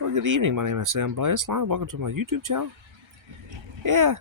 Well, good evening. My name is Sam Blaisline. Welcome to my YouTube channel. Yeah,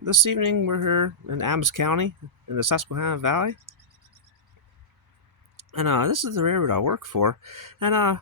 this evening we're here in Adams County in the Susquehanna Valley, and this is the railroad I work for, and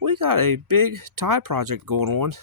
we got a big tie project going on,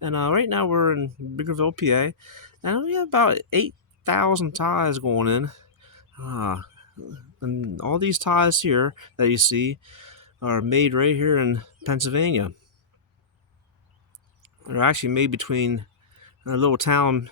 and right now we're in Biggerville, PA, and we have about 8,000 ties going in. Uh, and all these ties here that you see are made right here in Pennsylvania. They're actually made between a little town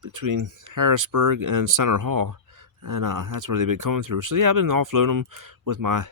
between Harrisburg and Center Hall, and that's where they've been coming through. So yeah, I've been offloading them with my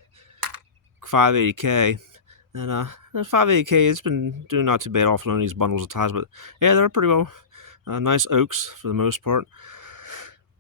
580K, and the 580K, it's been doing not too bad offloading these bundles of ties, but yeah, they're pretty well nice oaks for the most part.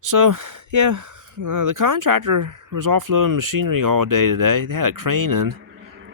So yeah, the contractor was offloading machinery all day today. They had a crane in,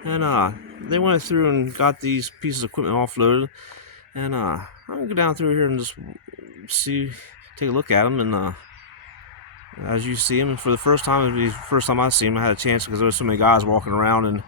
and they went through and got these pieces of equipment offloaded, and I'm gonna go down through here and just take a look at them, and as you see him for the first time, it'll be the first time I see him. I had a chance because there was so many guys walking around and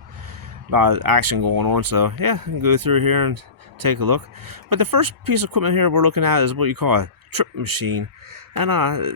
a lot of action going on. So yeah, I can go through here and take a look. But the first piece of equipment here we're looking at is what you call a trip machine, and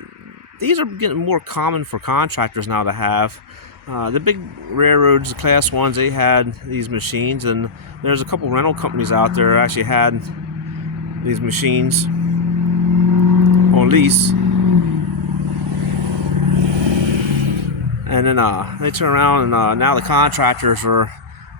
these are getting more common for contractors now to have. The big railroads, the class ones, they had these machines, and there's a couple rental companies out there that actually had these machines on lease. And then they turn around, and now the contractors are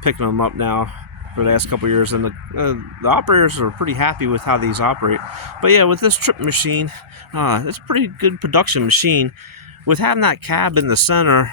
picking them up now for the last couple of years, and the operators are pretty happy with how these operate. But yeah, with this trip machine, it's a pretty good production machine. With having that cab in the center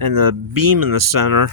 and the beam in the center,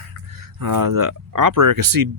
the operator can see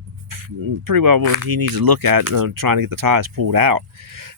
pretty well what he needs to look at, trying to get the ties pulled out.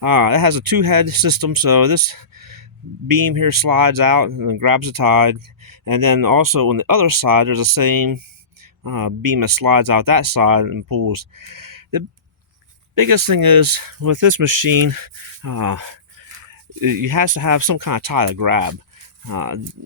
It has a two-head system, so this beam here slides out and then grabs the tie, and then also on the other side there's the same beam that slides out that side and pulls. The biggest thing is with this machine, it has to have some kind of tie to grab.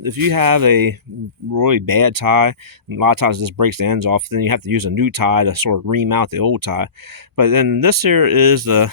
If you have a really bad tie, a lot of times this breaks the ends off, then you have to use a new tie to sort of ream out the old tie. But then this here is the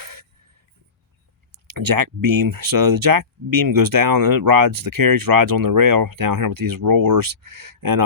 jack beam. So the jack beam goes down and the carriage rides on the rail down here with these rollers, and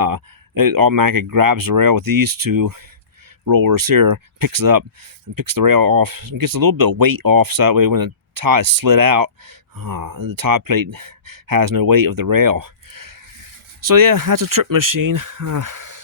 it automatically grabs the rail with these two rollers here, picks it up and picks the rail off and gets a little bit of weight off, so that way when the tie is slid out, the tie plate has no weight of the rail. So yeah, that's a trip machine.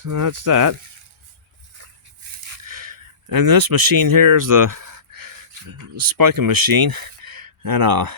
That's that. And this machine here is the spiking machine, and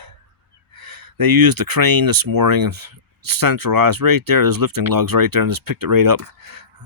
they used the crane this morning and centralized right there. There's lifting lugs right there, and just picked it right up.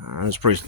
I was pretty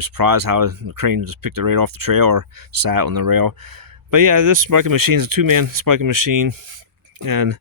surprised how the crane just picked it right off the trail or sat on the rail. But yeah, this spiking machine is a two-man spiking machine, and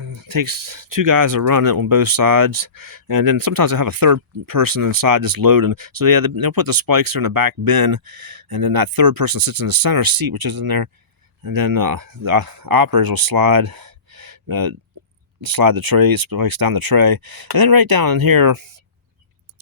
it takes two guys to run it on both sides, and then sometimes they have a third person inside just loading. So yeah, they'll put the spikes in the back bin, and then that third person sits in the center seat, which is in there, and then the operators will slide the tray, spikes down the tray, and then right down in here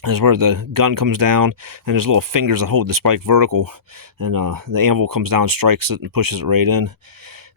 is where the gun comes down, and there's little fingers that hold the spike vertical, and the anvil comes down, strikes it, and pushes it right in,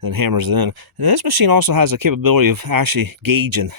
and hammers it in. And this machine also has the capability of actually gauging.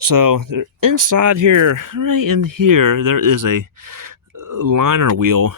So inside here, right in here, there is a liner wheel.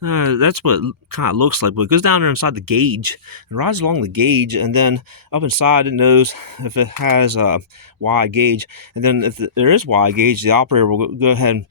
That's what it kind of looks like, but it goes down there inside the gauge and rides along the gauge, and then up inside it knows if it has a Y gauge, and then if there is Y gauge, the operator will go ahead and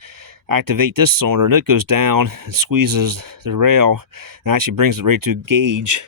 activate this cylinder, and it goes down and squeezes the rail and actually brings it right to gauge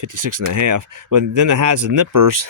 56.5. But then it has the nippers.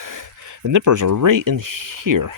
The nippers are right in here,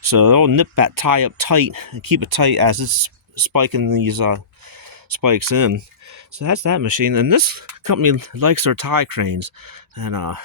so they'll nip that tie up tight and keep it tight as it's spiking these spikes in. So that's that machine. And this company likes their tie cranes, and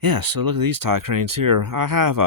yeah, so look at these tie cranes here. I have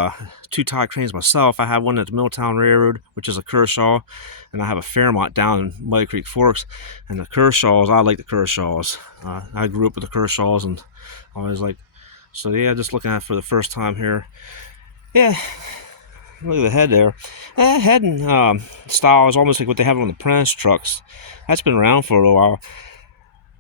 two tie cranes myself. I have one at the Milltown Railroad, which is a Kershaw, and I have a Fairmont down in Muddy Creek Forks. And the Kershaws, I like the Kershaws. I grew up with the Kershaws and always like. So yeah, just looking at it for the first time here. Yeah, Look at the head there. That head and style is almost like what they have on the Apprentice trucks. That's been around for a little while.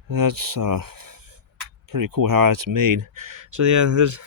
That's pretty cool how it's made. So yeah, there's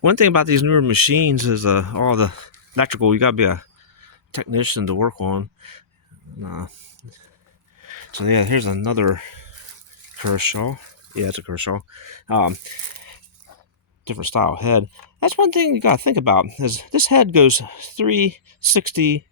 one thing about these newer machines is all the electrical. You gotta be a technician to work on. So yeah, here's another Kershaw. Yeah, it's a Kershaw. Different style head. That's one thing you gotta think about, is this head goes 360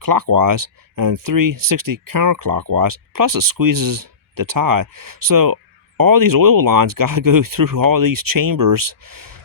clockwise and 360 counterclockwise, plus it squeezes the tie. So all these oil lines gotta go through all these chambers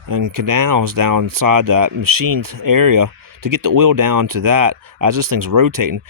and canals down inside that machined area to get the oil down to that as this thing's rotating.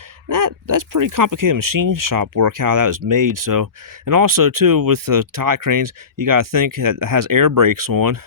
That's pretty complicated machine shop work, how that was made. So, and also too, with the tie cranes, you gotta think that it has air brakes on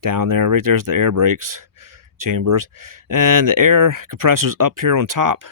down there. Right there's the air brakes chambers, and the air compressors up here on top,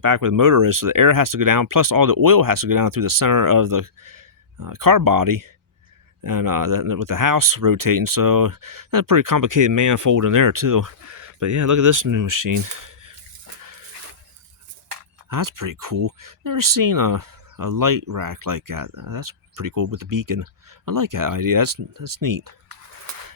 back where the motor is. So the air has to go down, plus all the oil has to go down through the center of the car body, and with the house rotating. So that's a pretty complicated manifold in there too. But yeah, look at this new machine. That's pretty cool. Never seen a light rack like that. That's pretty cool with the beacon. I like that idea. That's neat.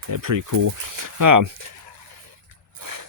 Yeah, pretty cool.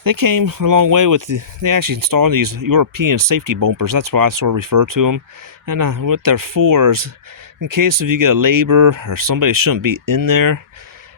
They came a long way with they actually installed these European safety bumpers. That's why I sort of refer to them. And what they're for is, in case if you get a labor or somebody shouldn't be in there,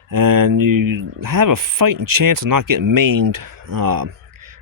and you have a fighting chance of not getting maimed.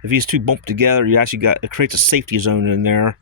If these two bump together, you actually it creates a safety zone in there,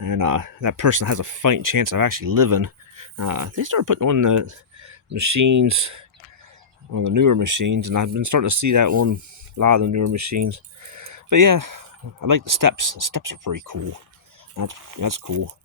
and that person has a fighting chance of actually living. They started putting on the machines, on the newer machines, and I've been starting to see that on a lot of the newer machines. But yeah, I like the steps. The steps are pretty cool. That's cool.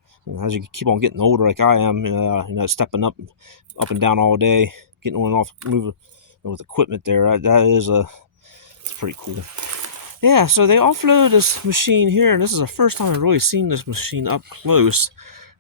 As you keep on getting older, like I am, stepping up and down all day, getting on and off, moving with equipment there. It's pretty cool. Yeah, so they offload this machine here, and this is the first time I've really seen this machine up close.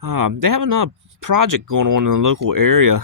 They have another project going on in the local area,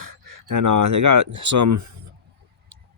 and they got some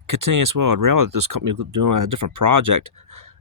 continuous weld rail that this company is doing a different project,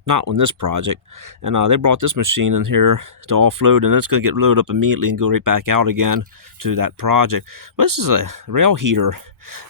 not on this project. And they brought this machine in here to offload, and it's going to get loaded up immediately and go right back out again to that project. But this is a rail heater.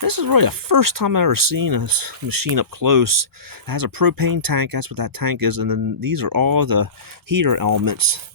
This is really the first time I've ever seen a machine up close. It has a propane tank. That's what that tank is. And then these are all the heater elements,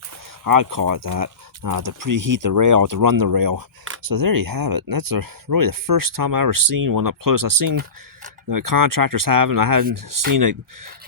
I call it that, to preheat the rail, to run the rail. So there you have it. And that's really the first time I've ever seen one up close. I've seen contractors have, and I hadn't seen it.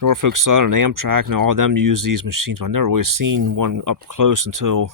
Norfolk Southern, Amtrak, and all of them use these machines, but I've never really seen one up close until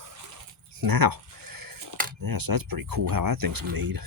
now. Yeah, so that's pretty cool how that thing's made.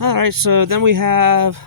Alright, so then we have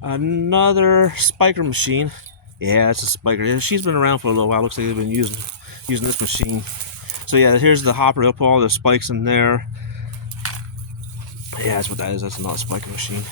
another spiker machine. Yeah, it's a spiker. She's been around for a little while. Looks like they've been using this machine. So yeah, here's the hopper. They'll put all the spikes in there. Yeah, that's what that is. That's another spiker machine.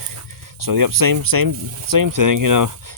So yep, same thing.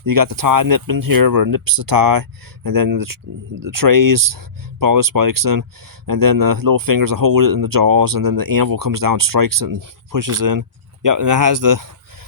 You got the tie nip in here where it nips the tie, and then the trays put all the spikes in, and then the little fingers that hold it in the jaws, and then the anvil comes down, strikes it, and pushes in. Yep, and it has the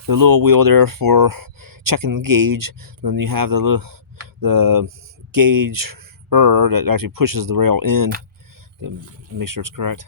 little wheel there for checking the gauge. And then you have the gauge that actually pushes the rail in to make sure it's correct.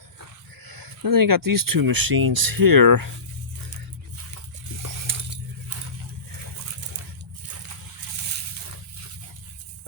And then you got these two machines here.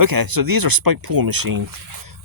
Okay, so these are spike pull machines.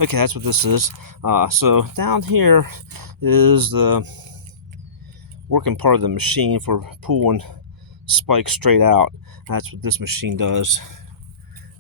Okay, that's what this is. So down here is the working part of the machine for pulling spikes straight out. That's what this machine does.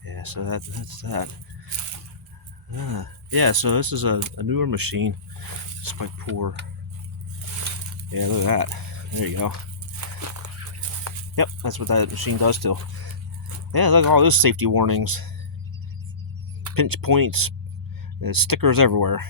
Yeah, so that's that. Yeah, so this is a newer machine, spike puller. Yeah, look at that. There you go. Yep, that's what that machine does still. Yeah, look at all those safety warnings. Pinch points, stickers everywhere.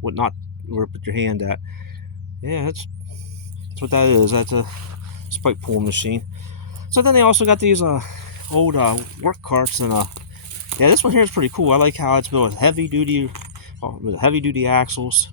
What not where to put your hand at. Yeah, that's what that is. That's a spike pull machine. So then they also got these old work carts, and yeah, this one here is pretty cool. I like how it's built with heavy duty axles.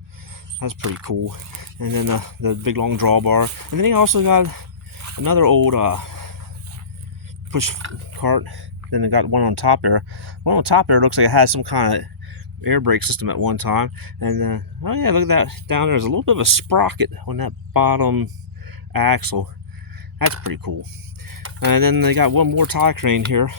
That's pretty cool. And then the big long drawbar. And then they also got another old push cart. Then they got one on top there. One on top there looks like it has some kind of air brake system at one time. And oh yeah, look at that down there. There's a little bit of a sprocket on that bottom axle. That's pretty cool. And then they got one more tie crane here,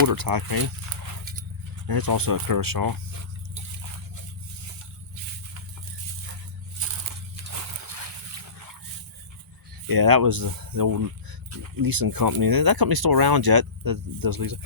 older tie crane, and it's also a Kershaw. Yeah, that was the old leasing company. That company's still around yet. That does leasing.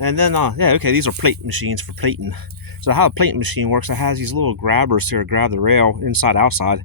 And then yeah, okay, these are plate machines for plating. So how a plating machine works, it has these little grabbers here to grab the rail inside, outside.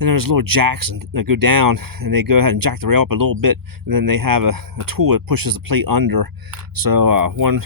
And there's little jacks that go down, and they go ahead and jack the rail up a little bit, and then they have a tool that pushes the plate under. So one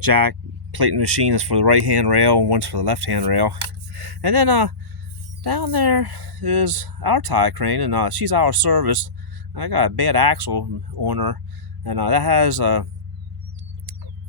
jack plating machine is for the right hand rail, and one's for the left hand rail. And then down there is our tie crane, and she's our service. I got a bad axle on her, and that has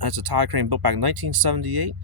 that's a tie crane built back in 1978,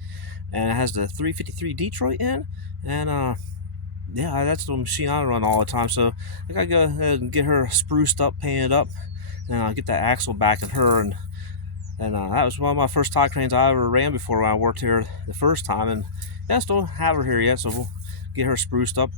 and it has the 353 Detroit in, and yeah, that's the machine I run all the time. So I gotta go ahead and get her spruced up, painted up, and get that axle back in her. And that was one of my first tie cranes I ever ran before when I worked here the first time. And yeah, I still have her here yet, so we'll get her spruced up.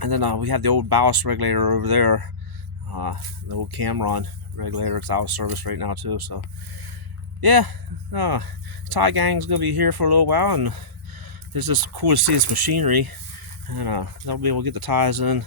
And then we have the old ballast regulator over there, the old Cameron regulator. It's out of service right now too. So yeah, tie gang's gonna be here for a little while, and it's just cool to see this machinery, and they'll be able to get the ties in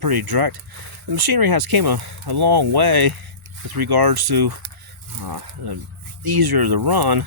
pretty direct. The machinery has came a long way with regards to easier to run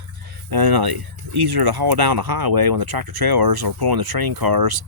and easier to haul down the highway when the tractor trailers or pulling the train cars.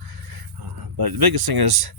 But the biggest thing is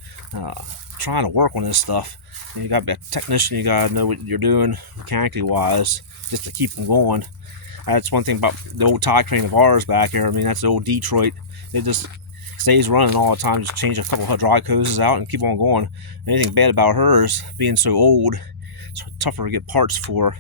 trying to work on this stuff. And you got to be a technician, you got to know what you're doing mechanically wise just to keep them going. That's one thing about the old tie crane of ours back here. I mean, that's the old Detroit. It just stays running all the time. Just change a couple of hydraulic hoses out and keep on going. Anything bad about hers being so old, it's tougher to get parts for.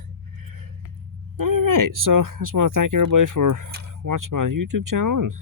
All right, so I just want to thank everybody for watching my YouTube channel, and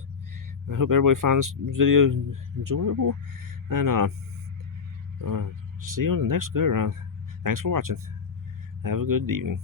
I hope everybody finds this video enjoyable. And see you on the next go around. Thanks for watching. Have a good evening.